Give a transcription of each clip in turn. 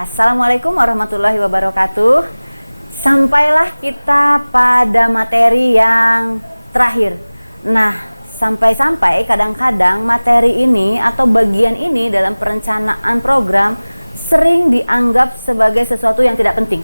Assalamualaikum warahmatullahi wabarakatuh. Sampailah kita pada materi yang terakhir. Nah, sampai-sampai kadang-kadang materi ini atau bagian ini dalam perencanaan program sering dianggap sebagai sesuatu yang tidak penting.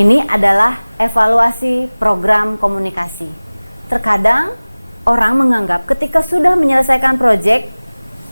Ini adalah evaluasi program komunikasi. Terkadang orang menganggap ketika sudah menyelesaikan proyek,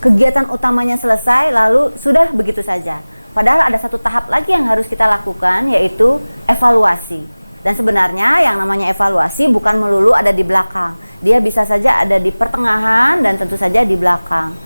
kegiatan utamanya selesai lalu sudah begitu saja. Padahal ada satu tahap lagi yang harus kita lakukan, yaitu evaluasi. Dan sebenarnya yang namanya evaluasi bukan melulu ada di belakang. Dia bisa saja ada di pertengahan dan tentu saja di belakang.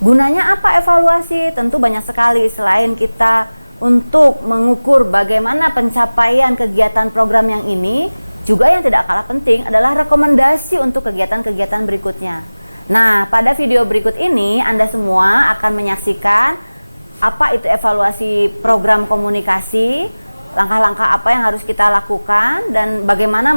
Gunanya apa evaluasi? Tentu banyak sekali. Selain kita untuk mengukur bagaimana pencapaian kegiatan program yang ini, juga yang tidak kalah penting adalah rekomendasi untuk kegiatan-kegiatan berikutnya. Nah, pada video berikut ini Anda semua akan menyaksikan apa itu evaluasi program komunikasi, langkah-langkah apa yang harus kita lakukan, dan bagaimana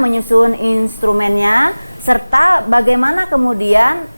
menyusun instrumennya, serta bagaimana kemudian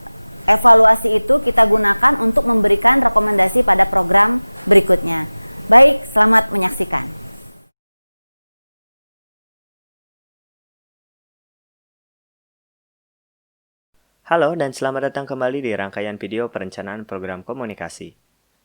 evaluasi itu kita gunakan untuk memberikan rekomendasi pada program berikutnya. Baik, selamat menyaksikan. Halo dan selamat datang kembali di rangkaian video perencanaan program komunikasi.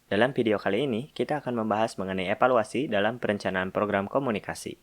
Dalam video kali ini, kita akan membahas mengenai evaluasi dalam perencanaan program komunikasi.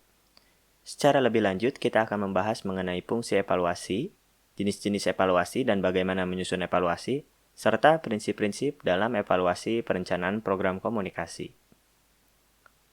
Secara lebih lanjut, kita akan membahas mengenai fungsi evaluasi, jenis-jenis evaluasi dan bagaimana menyusun evaluasi, serta prinsip-prinsip dalam evaluasi perencanaan program komunikasi.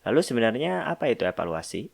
Lalu sebenarnya apa itu evaluasi?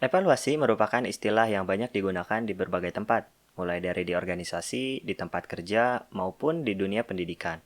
Evaluasi merupakan istilah yang banyak digunakan di berbagai tempat, mulai dari di organisasi, di tempat kerja, maupun di dunia pendidikan.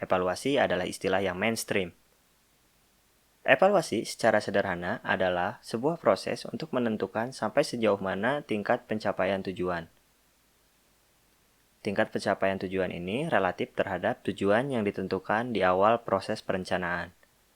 Evaluasi adalah istilah yang mainstream. Evaluasi secara sederhana adalah sebuah proses untuk menentukan sampai sejauh mana tingkat pencapaian tujuan. Tingkat pencapaian tujuan ini relatif terhadap tujuan yang ditentukan di awal proses perencanaan.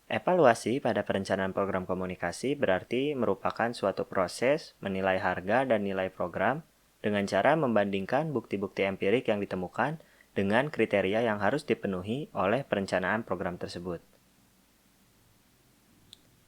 Evaluasi pada perencanaan program komunikasi berarti merupakan suatu proses menilai harga dan nilai program dengan cara membandingkan bukti-bukti empirik yang ditemukan dengan kriteria yang harus dipenuhi oleh perencanaan program tersebut.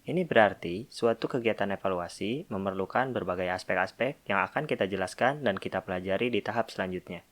Ini berarti suatu kegiatan evaluasi memerlukan berbagai aspek-aspek yang akan kita jelaskan dan kita pelajari di tahap selanjutnya.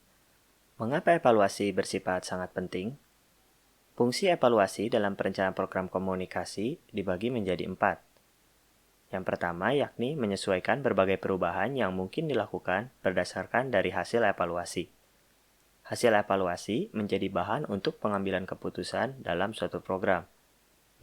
Mengapa evaluasi bersifat sangat penting? Fungsi evaluasi dalam perencanaan program komunikasi dibagi menjadi 4. Yang pertama yakni menyesuaikan berbagai perubahan yang mungkin dilakukan berdasarkan dari hasil evaluasi. Hasil evaluasi menjadi bahan untuk pengambilan keputusan dalam suatu program.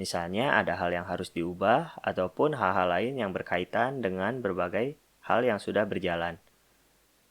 Misalnya ada hal yang harus diubah ataupun hal-hal lain yang berkaitan dengan berbagai hal yang sudah berjalan.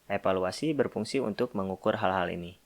Evaluasi berfungsi untuk mengukur hal-hal ini.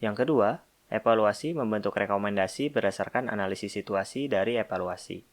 Yang kedua, evaluasi membentuk rekomendasi berdasarkan analisis situasi dari evaluasi.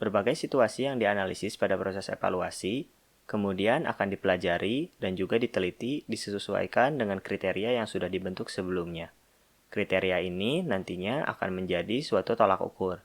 Berbagai situasi yang dianalisis pada proses evaluasi kemudian akan dipelajari dan juga diteliti disesuaikan dengan kriteria yang sudah dibentuk sebelumnya. Kriteria ini nantinya akan menjadi suatu tolak ukur.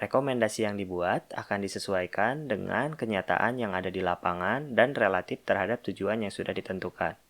Rekomendasi yang dibuat akan disesuaikan dengan kenyataan yang ada di lapangan dan relatif terhadap tujuan yang sudah ditentukan.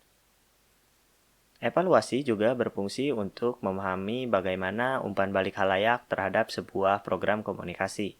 Evaluasi juga berfungsi untuk memahami bagaimana umpan balik khalayak terhadap sebuah program komunikasi.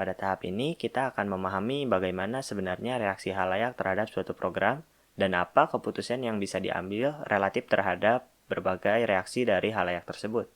Pada tahap ini, kita akan memahami bagaimana sebenarnya reaksi khalayak terhadap suatu program dan apa keputusan yang bisa diambil relatif terhadap berbagai reaksi dari khalayak tersebut.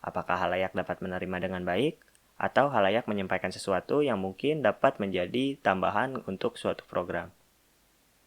Apakah khalayak dapat menerima dengan baik, atau khalayak menyampaikan sesuatu yang mungkin dapat menjadi tambahan untuk suatu program.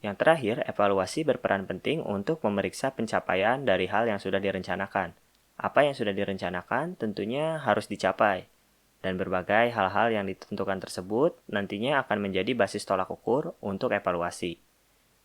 Yang terakhir, evaluasi berperan penting untuk memeriksa pencapaian dari hal yang sudah direncanakan. Apa yang sudah direncanakan tentunya harus dicapai. Dan berbagai hal-hal yang ditentukan tersebut nantinya akan menjadi basis tolak ukur untuk evaluasi.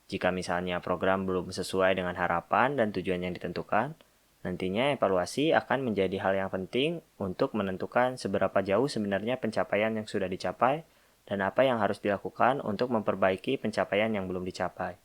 Jika misalnya program belum sesuai dengan harapan dan tujuan yang ditentukan, nantinya evaluasi akan menjadi hal yang penting untuk menentukan seberapa jauh sebenarnya pencapaian yang sudah dicapai dan apa yang harus dilakukan untuk memperbaiki pencapaian yang belum dicapai.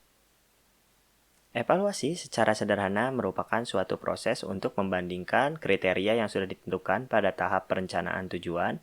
Evaluasi secara sederhana merupakan suatu proses untuk membandingkan kriteria yang sudah ditentukan pada tahap perencanaan tujuan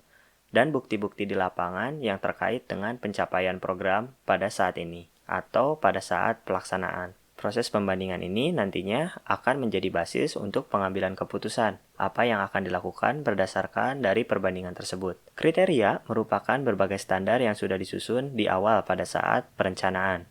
dan bukti-bukti di lapangan yang terkait dengan pencapaian program pada saat ini atau pada saat pelaksanaan. Proses pembandingan ini nantinya akan menjadi basis untuk pengambilan keputusan apa yang akan dilakukan berdasarkan dari perbandingan tersebut. Kriteria merupakan berbagai standar yang sudah disusun di awal pada saat perencanaan.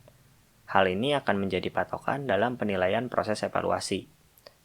Hal ini akan menjadi patokan dalam penilaian proses evaluasi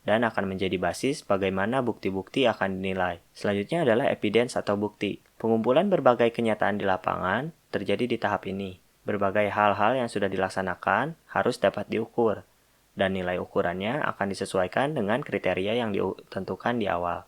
dan akan menjadi basis bagaimana bukti-bukti akan dinilai. Selanjutnya adalah evidence atau bukti. Pengumpulan berbagai kenyataan di lapangan terjadi di tahap ini. Berbagai hal-hal yang sudah dilaksanakan harus dapat diukur, dan nilai ukurannya akan disesuaikan dengan kriteria yang ditentukan di awal.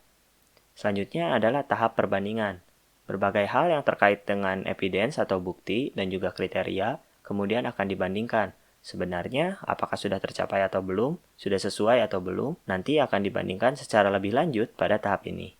Selanjutnya adalah tahap perbandingan. Berbagai hal yang terkait dengan evidence atau bukti dan juga kriteria kemudian akan dibandingkan. Sebenarnya, apakah sudah tercapai atau belum, sudah sesuai atau belum, nanti akan dibandingkan secara lebih lanjut pada tahap ini.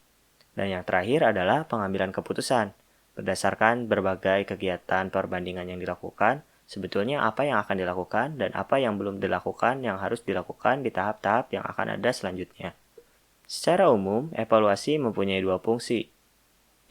Dan yang terakhir adalah pengambilan keputusan. Berdasarkan berbagai kegiatan perbandingan yang dilakukan, sebetulnya apa yang akan dilakukan dan apa yang belum dilakukan yang harus dilakukan di tahap-tahap yang akan ada selanjutnya. Secara umum, evaluasi mempunyai dua fungsi,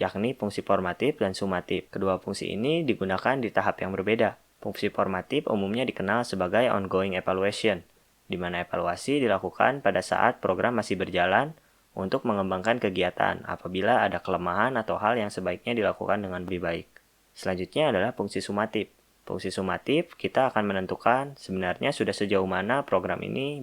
yakni fungsi formatif dan sumatif. Kedua fungsi ini digunakan di tahap yang berbeda. Fungsi formatif umumnya dikenal sebagai ongoing evaluation, di mana evaluasi dilakukan pada saat program masih berjalan untuk mengembangkan kegiatan apabila ada kelemahan atau hal yang sebaiknya dilakukan dengan lebih baik. Selanjutnya adalah fungsi sumatif. Fungsi sumatif kita akan menentukan sebenarnya sudah sejauh mana program ini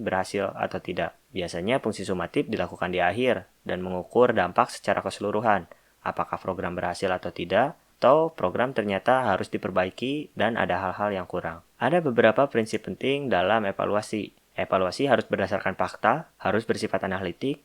berhasil atau tidak. Biasanya fungsi sumatif dilakukan di akhir dan mengukur dampak secara keseluruhan, apakah program berhasil atau tidak, atau program ternyata harus diperbaiki dan ada hal-hal yang kurang. Ada beberapa prinsip penting dalam evaluasi. Evaluasi harus berdasarkan fakta, harus bersifat analitik,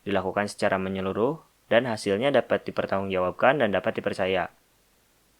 dilakukan secara menyeluruh, dan hasilnya dapat dipertanggungjawabkan dan dapat dipercaya.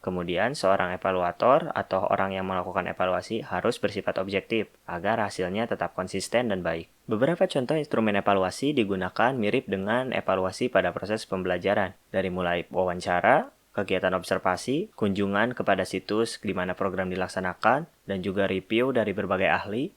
Kemudian, seorang evaluator atau orang yang melakukan evaluasi harus bersifat objektif, agar hasilnya tetap konsisten dan baik. Beberapa contoh instrumen evaluasi digunakan mirip dengan evaluasi pada proses pembelajaran, dari mulai wawancara, kegiatan observasi, kunjungan kepada situs di mana program dilaksanakan, dan juga review dari berbagai ahli,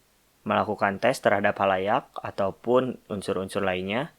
melakukan tes terhadap halayak ataupun unsur-unsur lainnya,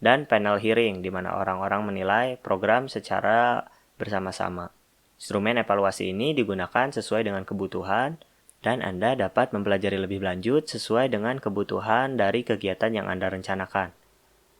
dan panel hearing di mana orang-orang menilai program secara bersama-sama. Instrumen evaluasi ini digunakan sesuai dengan kebutuhan dan Anda dapat mempelajari lebih lanjut sesuai dengan kebutuhan dari kegiatan yang Anda rencanakan.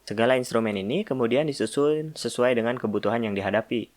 Segala instrumen ini kemudian disusun sesuai dengan kebutuhan yang dihadapi.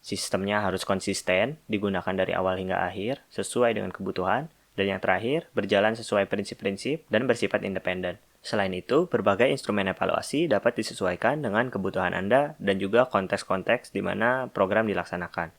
Sistemnya harus konsisten, digunakan dari awal hingga akhir, sesuai dengan kebutuhan, dan yang terakhir, berjalan sesuai prinsip-prinsip dan bersifat independen. Selain itu, berbagai instrumen evaluasi dapat disesuaikan dengan kebutuhan Anda dan juga konteks-konteks di mana program dilaksanakan.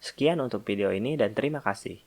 Sekian untuk video ini dan terima kasih.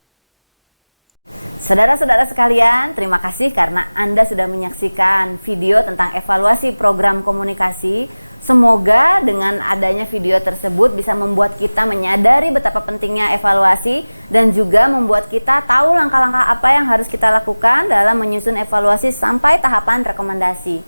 Saudara-saudara sekalian, terima kasih karena Anda sudah menyaksikan video tentang evaluasi program komunikasi. Semoga dengan adanya video tersebut bisa membuat kita menyadari betapa pentingnya evaluasi dan juga membuat kita tahu langkah-langkah apa yang harus kita lakukan dalam menyusun evaluasi sampai tahapan rekomendasi.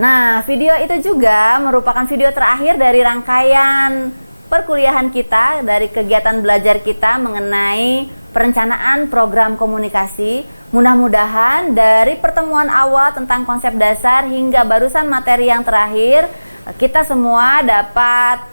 Nah, video itu juga merupakan video terakhir dari rangkaian perkuliahan kita, dari kegiatan belajar kita mengenai perencanaan program komunikasi. Mudah-mudahan dari pertemuan awal tentang konsep dasar hingga barusan materi yang terakhir, kita semua dapat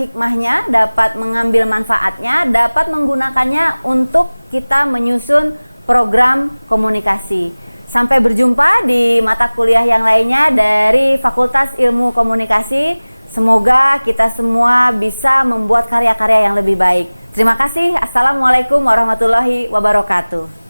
hikmahnya, dapat mengambil manfaatnya, dapat menggunakannya untuk kita menyusun program komunikasi. Sampai berjumpa di mata kuliah yang lainnya dari Fakultas Ilmu Komunikasi. Semoga kita semua bisa membuat karya-karya yang lebih baik. Terima kasih. Assalamualaikum warahmatullahi wabarakatuh.